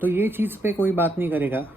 तो ये चीज़ पे कोई बात नहीं करेगा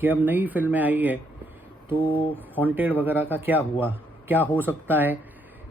कि अब नई फिल्में आई है तो हॉन्टेड वगैरह का क्या हुआ, क्या हो सकता है,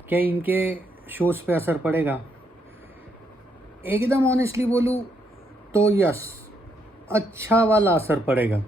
क्या इनके शोज़ पे असर पड़ेगा। एकदम ऑनेस्टली बोलूँ तो यस, अच्छा वाला असर पड़ेगा,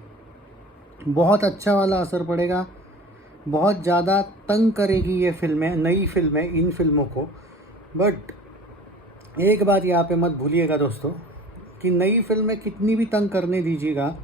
बहुत अच्छा वाला असर पड़ेगा। बहुत ज़्यादा तंग करेगी ये फिल्में, नई फिल्में इन फिल्मों को। बट एक बात यहाँ पे मत भूलिएगा दोस्तों कि नई फिल्में कितनी भी तंग करने दीजिएगा,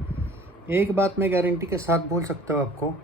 एक बात मैं गारंटी के साथ बोल सकता हूँ आपको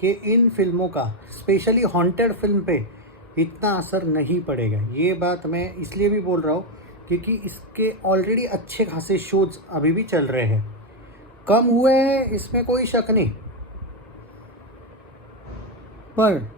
कि इन फिल्मों का स्पेशली हॉन्टेड फिल्म पे इतना असर नहीं पड़ेगा। ये बात मैं इसलिए भी बोल रहा हूँ क्योंकि इसके ऑलरेडी अच्छे खासे शोज अभी भी चल रहे हैं। कम हुए हैं इसमें कोई शक नहीं, पर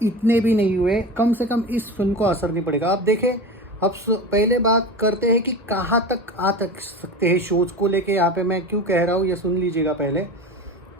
इतने भी नहीं हुए, कम से कम इस फिल्म को असर नहीं पड़ेगा। आप देखें, अब पहले बात करते हैं कि कहाँ तक आ तक सकते हैं शोज़ को लेके। यहाँ पे मैं क्यों कह रहा हूँ ये सुन लीजिएगा पहले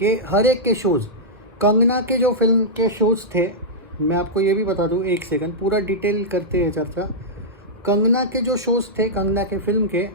कि हर एक के शोज़, कंगना के जो फिल्म के शोज़ थे, मैं आपको ये भी बता दूँ, एक सेकंड पूरा डिटेल करते हैं चर्चा। कंगना के जो शोज़ थे, कंगना के फिल्म के,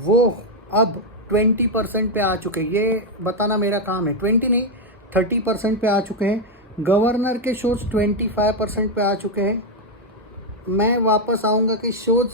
वो अब 20% पे आ चुके हैं। ये बताना मेरा काम है, 20 नहीं 30% पे आ चुके हैं। गवर्नर के शोज़ 25% पे आ चुके हैं। मैं वापस आऊँगा कि शोज़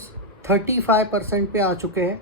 35% पे आ चुके हैं।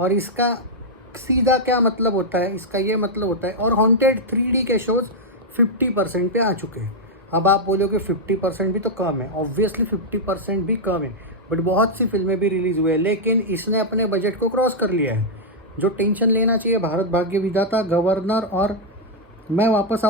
और इसका सीधा क्या मतलब होता है, इसका ये मतलब होता है, और हॉन्टेड 3D के शोज़ 50% पे आ चुके हैं। अब आप बोलोगे 50% भी तो कम है, ऑब्वियसली 50% भी कम है, बट बहुत सी फिल्में भी रिलीज़ हुए हैं, लेकिन इसने अपने बजट को क्रॉस कर लिया है। जो टेंशन लेना चाहिए भारत भाग्य विधाता, गवर्नर और मैं वापस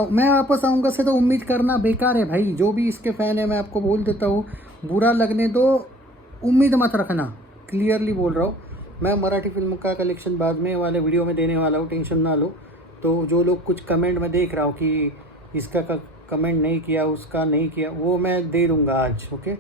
आऊँगा से तो उम्मीद करना बेकार है भाई। जो भी इसके फ़ैन है मैं आपको बोल देता हूँ, बुरा लगने दो, उम्मीद मत रखना, क्लियरली बोल रहा हूँ। मैं मराठी फिल्म का कलेक्शन बाद में वाले वीडियो में देने वाला हूँ, टेंशन ना लो। तो जो लोग कुछ कमेंट में देख रहा हूँ कि इसका कमेंट नहीं किया, उसका नहीं किया, वो मैं दे दूँगा आज, ओके,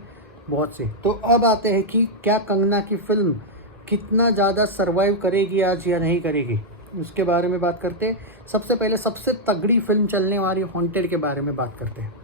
बहुत से। तो अब आते हैं कि क्या कंगना की फ़िल्म कितना ज़्यादा सर्वाइव करेगी आज या नहीं करेगी, उसके बारे में बात करते हैं। सबसे पहले सबसे तगड़ी फिल्म चलने वाली हॉन्टेड के बारे में बात करते हैं।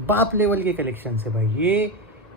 बाप लेवल के कलेक्शन से भाई, ये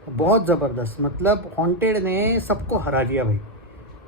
बहुत ज़बरदस्त, मतलब हॉन्टेड ने सबको हरा दिया भाई।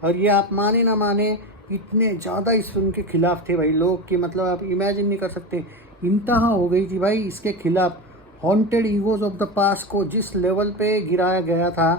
और ये आप माने ना माने, इतने ज़्यादा इस फिल्म के खिलाफ थे भाई लोग कि मतलब आप इमेजिन नहीं कर सकते। इंतहा हो गई थी भाई इसके खिलाफ। Haunted egos of the past को जिस लेवल पे गिराया गया था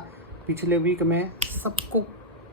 पिछले वीक में, सबको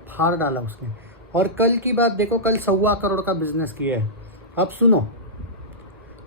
फाड़ डाला उसने। और कल की बात देखो, कल 1.25 करोड़ का बिजनेस किया है। अब सुनो,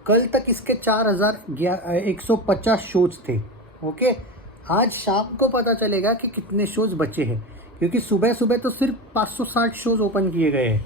कल तक इसके 4150 शोज थे, ओके। आज शाम को पता चलेगा कि कितने शोज बचे हैं, क्योंकि सुबह सुबह तो सिर्फ 560 शोज ओपन किए गए हैं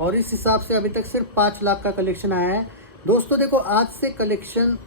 और इस हिसाब से अभी तक सिर्फ 5 लाख का कलेक्शन आया है। दोस्तों देखो, आज से कलेक्शन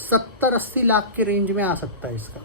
70-80 लाख के रेंज में आ सकता है इसका,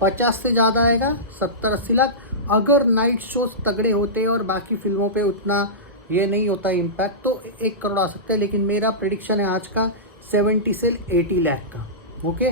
50 से ज़्यादा आएगा, 70-80 लाख अगर नाइट शोज तगड़े होते और बाकी फिल्मों पे उतना ये नहीं होता इम्पैक्ट, तो 1 करोड़ आ सकता है। लेकिन मेरा प्रेडिक्शन है आज का 70 से 80 लाख का, ओके।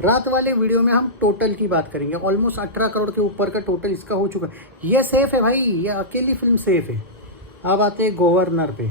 रात वाले वीडियो में हम टोटल की बात करेंगे, ऑलमोस्ट 18 करोड़ के ऊपर का टोटल इसका हो चुका है। ये सेफ है भाई, ये अकेली फिल्म सेफ है। अब आते हैं गवर्नर पे।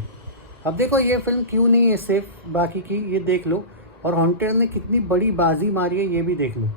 अब देखो ये फिल्म क्यों नहीं है सेफ बाकी की, ये देख लो। और हॉन्टेड ने कितनी बड़ी बाजी मारी है ये भी देख लो।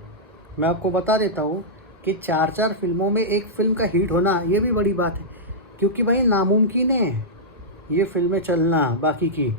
मैं आपको बता देता हूँ कि 4 फिल्मों में एक फिल्म का हिट होना ये भी बड़ी बात है, क्योंकि भाई नामुमकिन है ये फिल्में चलना बाकी की।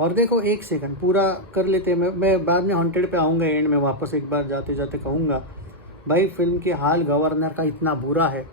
और देखो एक सेकंड पूरा कर लेते हैं, मैं बाद में हॉन्टेड पे आऊँगा, एंड में वापस एक बार जाते जाते कहूँगा भाई फिल्म के हाल गवर्नर का इतना बुरा है।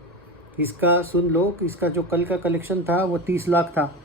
इसका सुन लो कि इसका जो कल का कलेक्शन था वो 30 लाख था,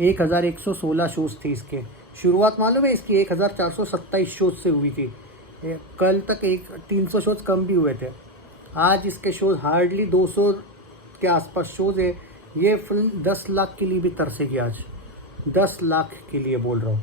1116 शोज़ थे इसके। शुरुआत मालूम है इसकी 1427 शोज़ से हुई थी। कल तक 300 शोज़ कम भी हुए थे। आज इसके शोज़ हार्डली 200 के आसपास शोज़ है। ये फिल्म 10 लाख के लिए भी तरसेगी आज, 10 लाख के लिए बोल रहा हूँ,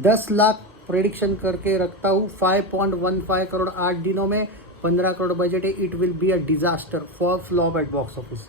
10 लाख प्रेडिक्शन करके रखता हूँ। 5.15 करोड़ 8 दिनों में, 15 करोड़ बजट है। It will be a disaster for flop at box office.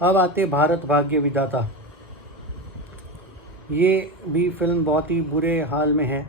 अब आते भारत भाग्य विधाता। ये भी फिल्म बहुत ही बुरे हाल में है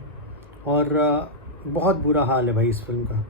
और बहुत बुरा हाल है भाई इस फिल्म का,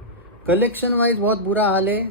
कलेक्शन वाइज बहुत बुरा हाल है।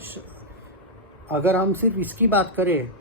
अगर हम सिर्फ इसकी बात करें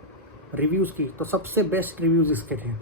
रिव्यूज़ की, तो सबसे बेस्ट रिव्यूज़ इसके थे,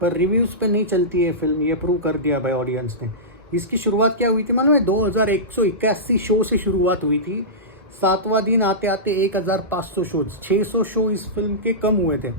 पर रिव्यूज़ पे नहीं चलती है फिल्म, ये प्रूव कर दिया भाई ऑडियंस ने। इसकी शुरुआत क्या हुई थी मालूम है, 2181 शो से शुरुआत हुई थी। 7वां दिन आते आते 1500 शोज, 600 शो इस फिल्म के कम हुए थे।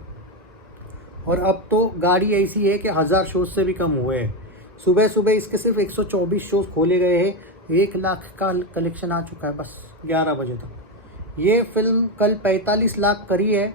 और अब तो गाड़ी ऐसी है कि 1000 शोज से भी कम हुए हैं। सुबह सुबह इसके सिर्फ 124 शोज खोले गए हैं, 1 लाख का कलेक्शन आ चुका है बस 11 बजे तक। ये फिल्म कल 45 लाख करी है,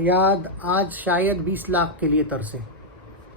याद आज शायद 20 लाख के लिए तरसे,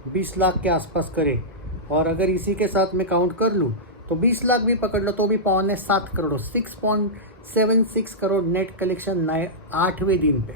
20 लाख के आसपास करे। और अगर इसी के साथ मैं काउंट कर लूँ तो 20 लाख भी पकड़ लो तो भी 6.7 करोड़, 6.76 करोड़ नेट कलेक्शन नए 8वें दिन पे।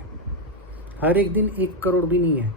हर एक दिन 1 करोड़ भी नहीं है।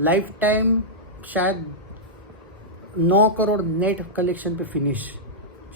लाइफ टाइम शायद 9 करोड़ नेट कलेक्शन पे फिनिश,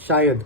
शायद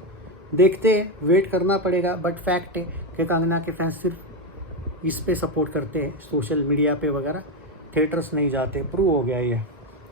देखते हैं, वेट करना पड़ेगा। बट फैक्ट है कि कंगना के फैंस सिर्फ इस पे सपोर्ट करते हैं, सोशल मीडिया पे वगैरह, थिएटर्स नहीं जाते, प्रूव हो गया ये।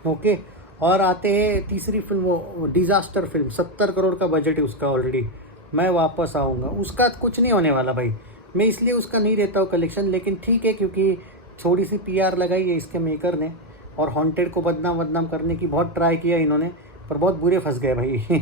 ओके, और आते हैं तीसरी फिल्म, वो डिज़ास्टर फिल्म, 70 करोड़ का बजट है उसका ऑलरेडी। मैं वापस आऊँगा, उसका कुछ नहीं होने वाला भाई, मैं इसलिए उसका नहीं देता हूँ कलेक्शन, लेकिन ठीक है क्योंकि थोड़ी सी पीआर लगाई है इसके मेकर ने, और हॉन्टेड को बदनाम करने की बहुत ट्राई किया इन्होंने, पर बहुत बुरे फंस गए भाई।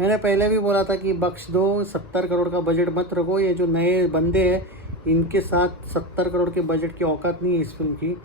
मैंने पहले भी बोला था कि बख्श दो, 70 करोड़ का बजट मत रखो, ये जो नए बंदे हैं इनके साथ 70 करोड़ के बजट की औकात नहीं है इस फिल्म की।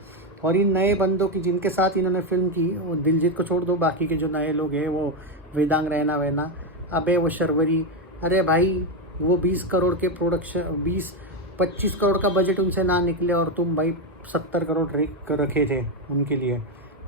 और इन नए बंदों की जिनके साथ इन्होंने फिल्म की, वो दिलजीत को छोड़ दो, बाकी के जो नए लोग हैं वो वेदांग रैना वैना, अबे वो शर्वरी, अरे भाई वो 20 करोड़ के प्रोडक्शन, 20-25 करोड़ का बजट उनसे ना निकले और तुम भाई 70 करोड़ रखे थे उनके लिए।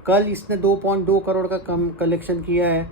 कल इसने 2.2 करोड़ का कम कलेक्शन किया है।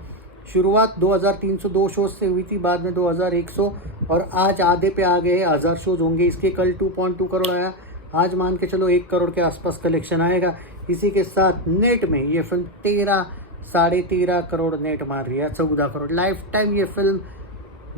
शुरुआत 2302 शोज से हुई थी, बाद में 2100, और आज आधे पे आ गए, 1000 शोज होंगे इसके। कल 2.2 करोड़ आया, आज मान के चलो 1 करोड़ के आसपास कलेक्शन आएगा। इसी के साथ नेट में ये फिल्म 13-13.5 करोड़ नेट मार रही है, 14 करोड़। लाइफ टाइम ये फिल्म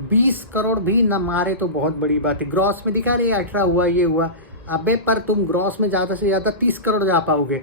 20 करोड़ भी ना मारे तो बहुत बड़ी बात है। ग्रॉस में दिखा रही है 18 हुआ, ये हुआ, अबे पर तुम ग्रॉस में ज़्यादा से ज़्यादा 30 करोड़ जा पाओगे,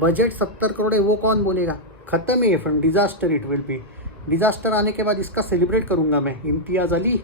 बजट 70 करोड़ है, वो कौन बोलेगा। ख़त्म है ये film, disaster it will B. Disaster आने के बाद इसका सेलिब्रेट करूँगा मैं। इम्तियाज़ अली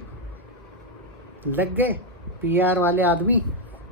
लग गए, पीआर वाले आदमी,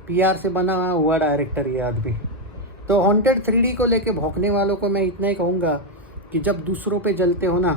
पीआर से बना हुआ डायरेक्टर ये आदमी। तो हॉन्टेड 3D को लेके भौंकने वालों को मैं इतना ही कहूँगा कि जब दूसरों पे जलते हो ना,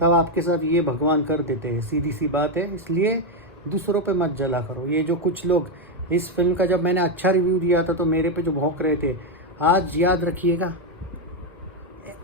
तब आपके साथ ये भगवान कर देते हैं, सीधी सी बात है। इसलिए दूसरों पे मत जला करो। ये जो कुछ लोग इस फिल्म का, जब मैंने अच्छा रिव्यू दिया था तो मेरे पे जो भौंक रहे थे, आज याद रखिएगा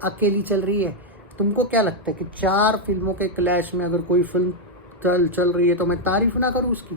अकेली चल रही है। तुमको क्या लगता है कि 4 फिल्मों के क्लैश में अगर कोई फिल्म चल रही है तो मैं तारीफ ना करूँ उसकी?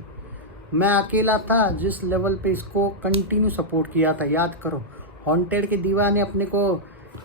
मैं अकेला था जिस लेवल पे इसको कंटिन्यू सपोर्ट किया था, याद करो। हॉन्टेड के दीवाने अपने को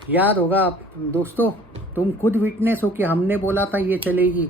याद होगा दोस्तों, तुम खुद विटनेस हो कि हमने बोला था ये चलेगी।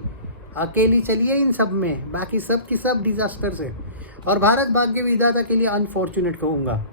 अकेली चलिए इन सब में, बाकी सब की सब डिजास्टर से। और भारत भाग्य विधाता के लिए अनफॉर्चुनेट कहूँगा,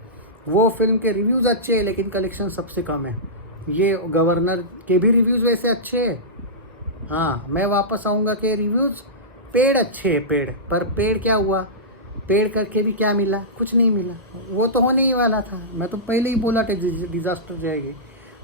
वो फिल्म के रिव्यूज़ अच्छे हैं लेकिन कलेक्शन सबसे कम है। ये गवर्नर के भी रिव्यूज़ वैसे अच्छे हैं, हाँ मैं वापस आऊँगा कि रिव्यूज़ पेड़ अच्छे है, पेड़ पर पेड़ क्या हुआ, पेड़ करके भी क्या मिला, कुछ नहीं मिला। वो तो होने ही वाला था, मैं तो पहले ही बोला था डिज़ास्टर जाएगी।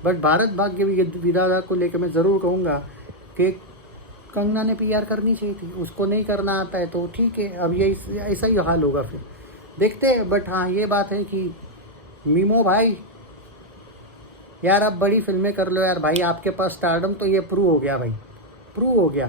बट भारत भाग्य विधाता को लेकर मैं ज़रूर कहूँगा कि कंगना ने पीआर करनी चाहिए थी, उसको नहीं करना आता है तो ठीक है, अब ये ऐसा ही हाल होगा फिर, देखते हैं। बट हाँ ये बात है कि मीमो भाई यार अब बड़ी फिल्में कर लो यार भाई, आपके पास स्टारडम तो ये प्रूव हो गया भाई, प्रूव हो गया।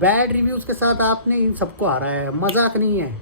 बैड रिव्यूज़ के साथ आपने इन सबको हराया है, मजाक नहीं है।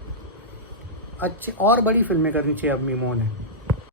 अच्छे और बड़ी फिल्में करनी चाहिए अब मीमो ने।